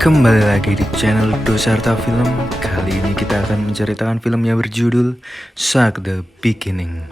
Kembali lagi di channel Dosarta Film. Kali ini kita akan menceritakan film yang berjudul Shark the Beginning.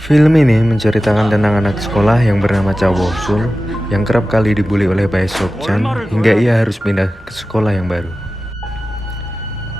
Film ini menceritakan tentang anak sekolah yang bernama Cha Woo-sul yang kerap kali dibully oleh Bae Sok-chan hingga ia harus pindah ke sekolah yang baru.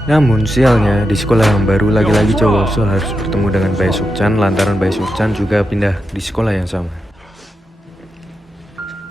Namun sialnya, di sekolah yang baru lagi-lagi Cha Woo-sul harus bertemu dengan Bae Sok-chan lantaran Bae Sok-chan juga pindah di sekolah yang sama.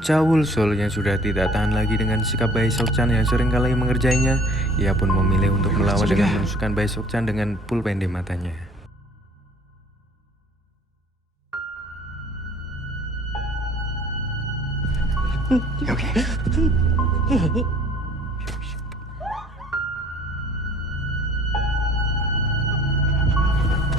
Cha Woo-sul yang sudah tidak tahan lagi dengan sikap Bae Sok-chan yang sering kali mengerjainya, ia pun memilih untuk melawan dengan menusukkan Bae Sok-chan dengan pulpen di matanya.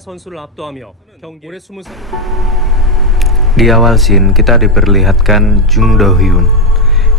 선수를 압도하며 경기에 20살 Di awal scene, kita diperlihatkan Jung Do-hyun.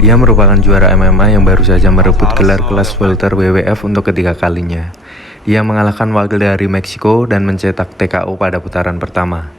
Dia merupakan juara MMA yang baru saja merebut gelar kelas welter WWF untuk ketiga kalinya. Dia mengalahkan wakil dari Meksiko dan mencetak TKO pada putaran pertama.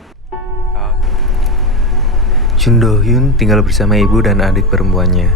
Jung Do-hyun tinggal bersama ibu dan adik perempuannya.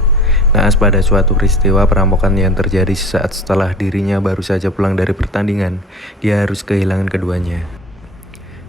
Naas pada suatu peristiwa perampokan yang terjadi sesaat setelah dirinya baru saja pulang dari pertandingan, dia harus kehilangan keduanya.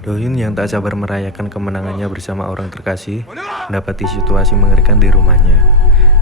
Do-hyun yang tak sabar merayakan kemenangannya bersama orang terkasih mendapati situasi mengerikan di rumahnya.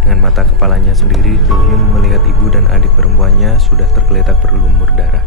Dengan mata kepalanya sendiri, Do-hyun melihat ibu dan adik perempuannya sudah tergeletak berlumur darah.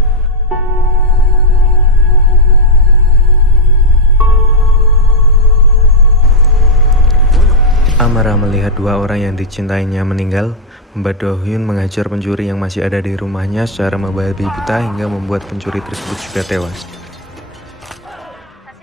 Amarah melihat dua orang yang dicintainya meninggal, membuat Do-hyun menghajar pencuri yang masih ada di rumahnya secara membabi buta hingga membuat pencuri tersebut juga tewas.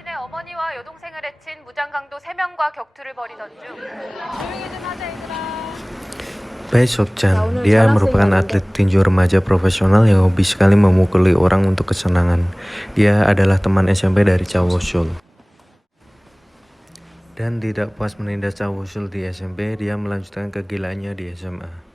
자신의 어머니와 여동생을 해친 무장강도 3명과 격투를 벌이던 중 조용히 좀 하자 얘들아. Bae Sok-chan, dia merupakan atlet tinju remaja profesional yang hobi sekali memukuli orang untuk kesenangan. Dia adalah teman SMP dari Cha Woo-sul. Dan tidak puas menindas Cha Woo-sul di SMP, dia melanjutkan kegilaannya di SMA.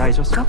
나 잊었어?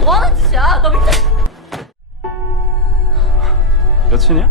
뭐하는 짓이야? 너 밑에 여친이야?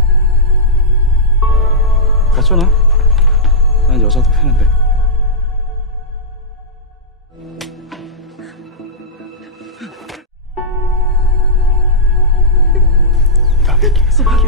여친이야? 난 여자도 패는데.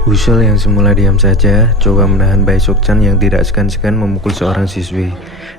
Woo-sul yang semula diam saja coba menahan Bae Sok-chan yang tidak segan-segan memukul seorang siswi.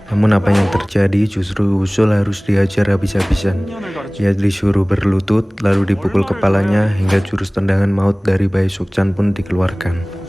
Namun apa yang terjadi, justru Woo-sul harus dihajar habis-habisan. Ia disuruh berlutut lalu dipukul kepalanya hingga jurus tendangan maut dari Bae Sok-chan pun dikeluarkan.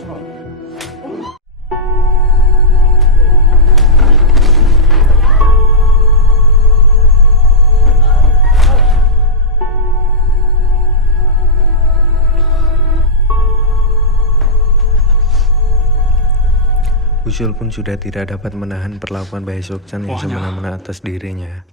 Woo-sul pun sudah tidak dapat menahan perlakuan Bae Sok-chan yang semena-mena atas dirinya.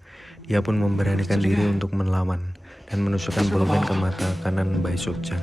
Ia pun memberanikan diri untuk melawan dan menusukkan pulpen ke mata kanan Bae Sok-chan.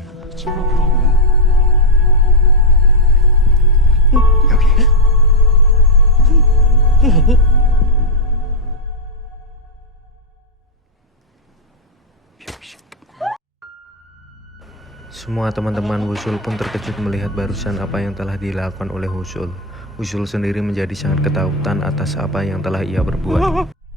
Semua teman-teman Woo-sul pun terkejut melihat barusan apa yang telah dilakukan oleh Woo-sul. Woo-sul sendiri menjadi sangat ketakutan atas apa yang telah ia perbuat.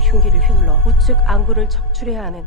흉기를 휘둘러 우측 안구를 적출해야 하는.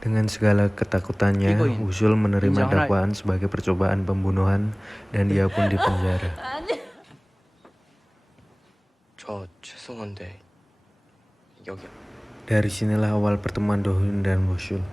Dengan segala ketakutannya, Woo-sul menerima dakwaan sebagai percobaan pembunuhan dan dia pun dipenjara. 저 죄송한데 여기. Dari sinilah awal pertemuan Do-hyun dan Woo-sul.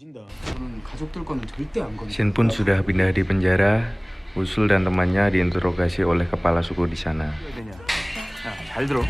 뒤진다. 저는 가족들 거는 절대 안 건드. Shin pun sudah pindah di penjara. Wusul dan temannya diinterogasi oleh kepala suku di sana. 해야 되냐? 야, 잘 들어.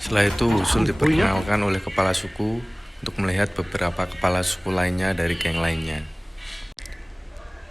Setelah itu Wusul diperkenalkan oleh kepala suku untuk melihat beberapa kepala suku lainnya dari geng lainnya.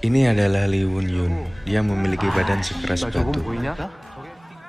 Ini adalah Lee Won Yun. Dia memiliki badan sekeras 저건 batu. 보이냐?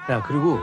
야, 그리고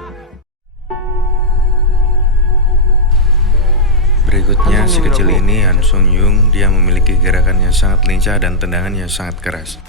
Berikutnya si kecil ini Han Sung Yung. Dia memiliki gerakan yang sangat lincah dan tendangan yang sangat keras.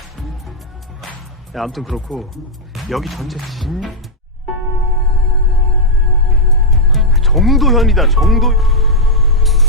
야, 아무튼 그렇고 여기 전체 정도현이다. 정도.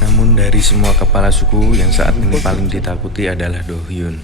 Namun dari semua kepala suku yang saat ini paling ditakuti adalah Do Hyun.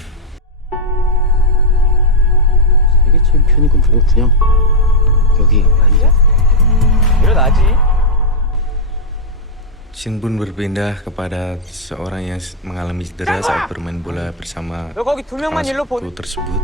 세계 챔피언이고 뭐 그냥 여기 앉아. 일어나지. Shin pun berpindah kepada seorang yang mengalami cedera saat bermain bola bersama kepala suku tersebut.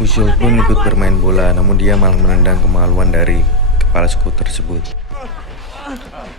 Wusul pun ikut bermain bola, namun dia malah menendang kemaluan dari kepala suku tersebut.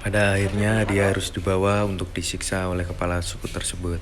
Pada akhirnya dia harus dibawa untuk disiksa oleh kepala suku tersebut.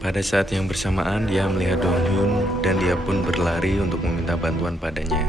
Pada saat yang bersamaan dia melihat Do Hyun dan dia pun berlari untuk meminta bantuan padanya.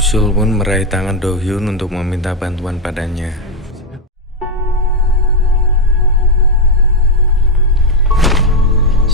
Wusul pun meraih tangan Do Hyun untuk meminta bantuan padanya.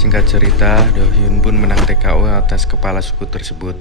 Singkat cerita, Do Hyun pun menang TKO atas kepala suku tersebut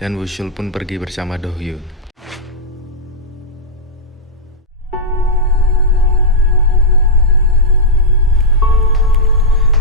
dan Wusul pun pergi bersama Do Hyun.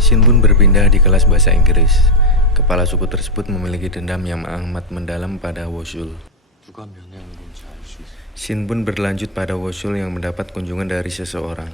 Shin pun berpindah di kelas bahasa Inggris. Kepala suku tersebut memiliki dendam yang amat mendalam pada Wusul. 누가 면회한 건지 알 수 있어. Shin pun berlanjut pada Wusul yang mendapat kunjungan dari seseorang.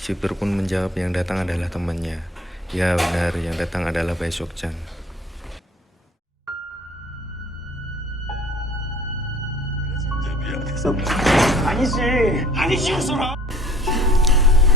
Sipir pun menjawab yang datang adalah temannya. Ya benar, yang datang adalah Bae Sok-chan.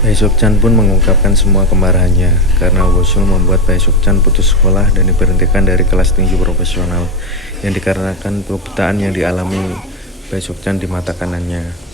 Bae Sok-chan pun mengungkapkan semua kemarahannya karena Wusul membuat Bae Sok-chan putus sekolah dan diberhentikan dari kelas tinju profesional yang dikarenakan kebutaan yang dialami Bae Sok-chan di mata kanannya.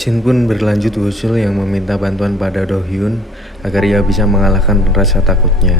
Shin pun berlanjut Wusul yang meminta bantuan pada Do Hyun agar ia bisa mengalahkan rasa takutnya.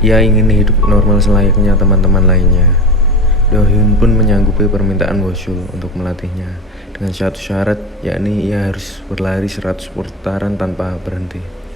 Ia ingin hidup normal selayaknya teman-teman lainnya. Do Hyun pun menyanggupi permintaan Wusul untuk melatihnya dengan satu syarat, yakni ia harus berlari 100 putaran tanpa berhenti.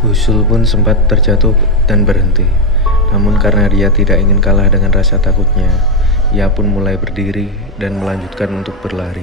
Wusul pun sempat terjatuh dan berhenti. Namun karena dia tidak ingin kalah dengan rasa takutnya, ia pun mulai berdiri dan melanjutkan untuk berlari.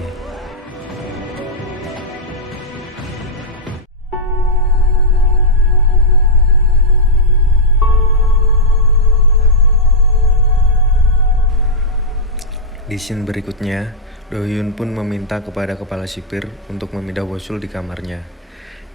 Di scene berikutnya, Do Hyun pun meminta kepada kepala sipir untuk memindah Wusul di kamarnya.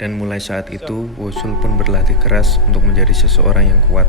Dan mulai saat itu, Wusul pun berlatih keras untuk menjadi seseorang yang kuat.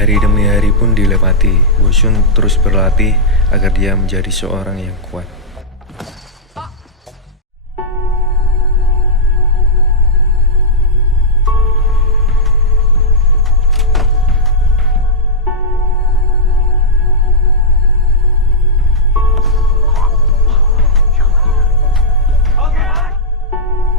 Hari demi hari pun dilewati, Wusul terus berlatih agar dia menjadi seorang yang kuat.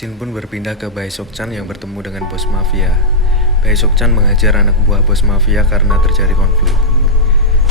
Shin pun berpindah ke Bae Sok-chan yang bertemu dengan bos mafia. Bae Sok-chan menghajar anak buah bos mafia karena terjadi konflik.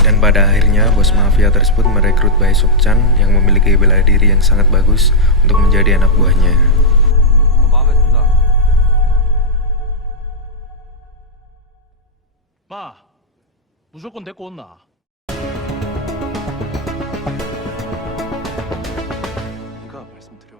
Dan pada akhirnya bos mafia tersebut merekrut Bae Suk-chan yang memiliki bela diri yang sangat bagus untuk menjadi anak buahnya. 마음에 든다. 마, 무조건 데리고 온나. 네가 말씀드려.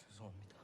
죄송합니다.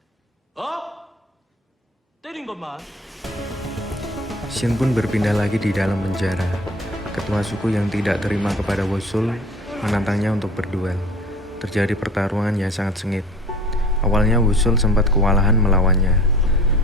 때린 것만. Shin pun berpindah lagi di dalam penjara. Ketua suku yang tidak terima kepada Wosul menantangnya untuk berduel. Terjadi pertarungan yang sangat sengit. Awalnya Wosul sempat kewalahan melawannya,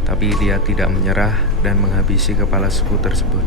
tapi dia tidak menyerah dan menghabisi kepala suku tersebut.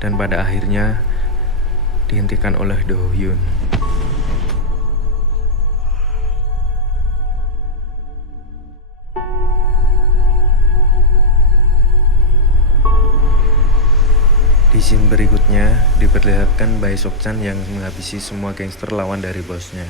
Dan pada akhirnya dihentikan oleh Do Hyun. Di scene berikutnya, diperlihatkan Bae Suk-chan yang menghabisi semua gangster lawan dari bosnya.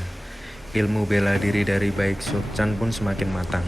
Ilmu bela diri dari Bae Suk-chan pun semakin matang.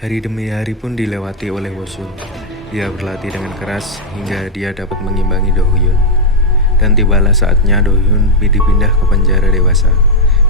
Hari demi hari pun dilewati oleh Wosul. Dia berlatih dengan keras hingga dia dapat mengimbangi Do Hyun. Dan tibalah saatnya Do Hyun dipindah ke penjara dewasa.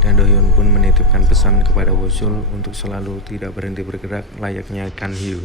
Dan Do Hyun pun menitipkan pesan kepada Wosul untuk selalu tidak berhenti bergerak layaknya Kan Hyo.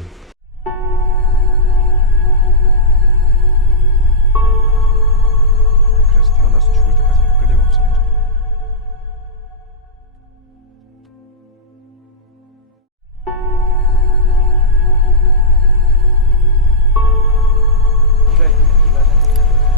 그래서 태어나서 죽을 때까지 끊임없이 운전.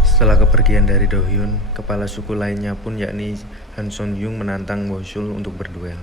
Setelah kepergian dari Do Hyun, kepala suku lainnya pun yakni Han Son Yung menantang Wosul untuk berduel.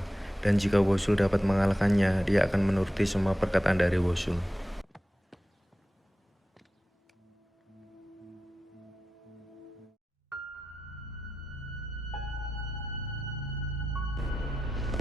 Dan jika Wosul dapat mengalahkannya, dia akan menuruti semua perkataan dari Wosul.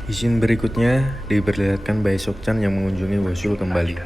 Di scene berikutnya, diperlihatkan Bae Suk-chan yang mengunjungi Wosul kembali.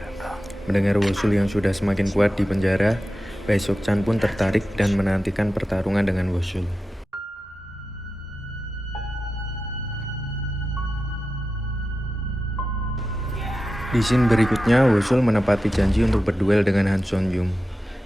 Mendengar Wosul yang sudah semakin kuat di penjara, Bae Suk-chan pun tertarik dan menantikan pertarungan dengan Wosul. Di scene berikutnya, Wosul menepati janji untuk berduel dengan Han Son Yung.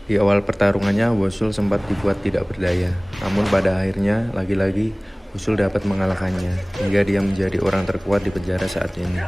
Di awal pertarungannya, Wosul sempat dibuat tidak berdaya. Namun pada akhirnya, lagi-lagi, Wosul dapat mengalahkannya, hingga dia menjadi orang terkuat di penjara saat ini.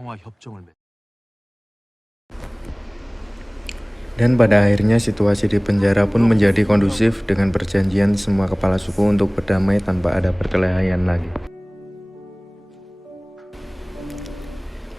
평화 협정을 맺. Dan pada akhirnya situasi di penjara pun menjadi kondusif dengan perjanjian semua kepala suku untuk berdamai tanpa ada perkelahian lagi.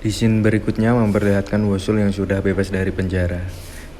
Di scene berikutnya memperlihatkan Wosul yang sudah bebas dari penjara.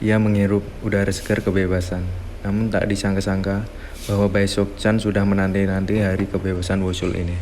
Dia menghirup udara segar kebebasan. Namun tak disangka-sangka bahwa Bae Suk-chan sudah menanti-nanti hari kebebasan Wosul ini.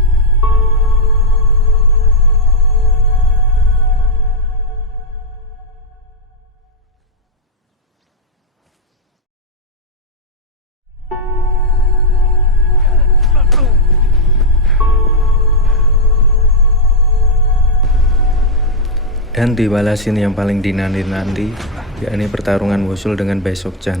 Dan tibalah scene yang paling dinanti-nanti, yakni pertarungan Wosul dengan Bae Suk-chan.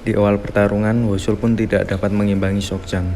Di awal pertarungan, Wosul pun tidak dapat mengimbangi Suk-chan.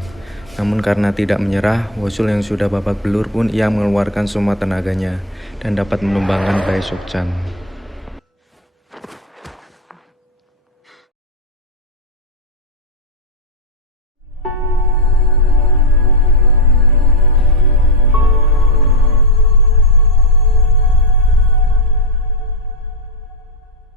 Namun karena tidak menyerah, Wosul yang sudah babak belur pun ia mengeluarkan semua tenaganya dan dapat menumbangkan Bae Suk-chan.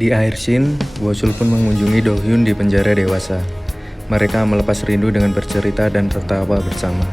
Di akhir scene, Wosul pun mengunjungi Do Hyun di penjara dewasa. Mereka melepas rindu dengan bercerita dan tertawa bersama.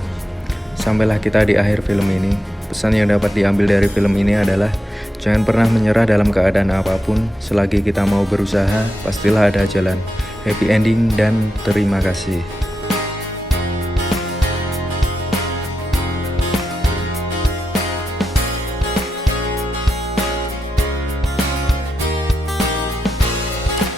Sampailah kita di akhir film ini. Pesan yang dapat diambil dari film ini adalah jangan pernah menyerah dalam keadaan apapun. Selagi kita mau berusaha, pastilah ada jalan. Happy ending dan terima kasih.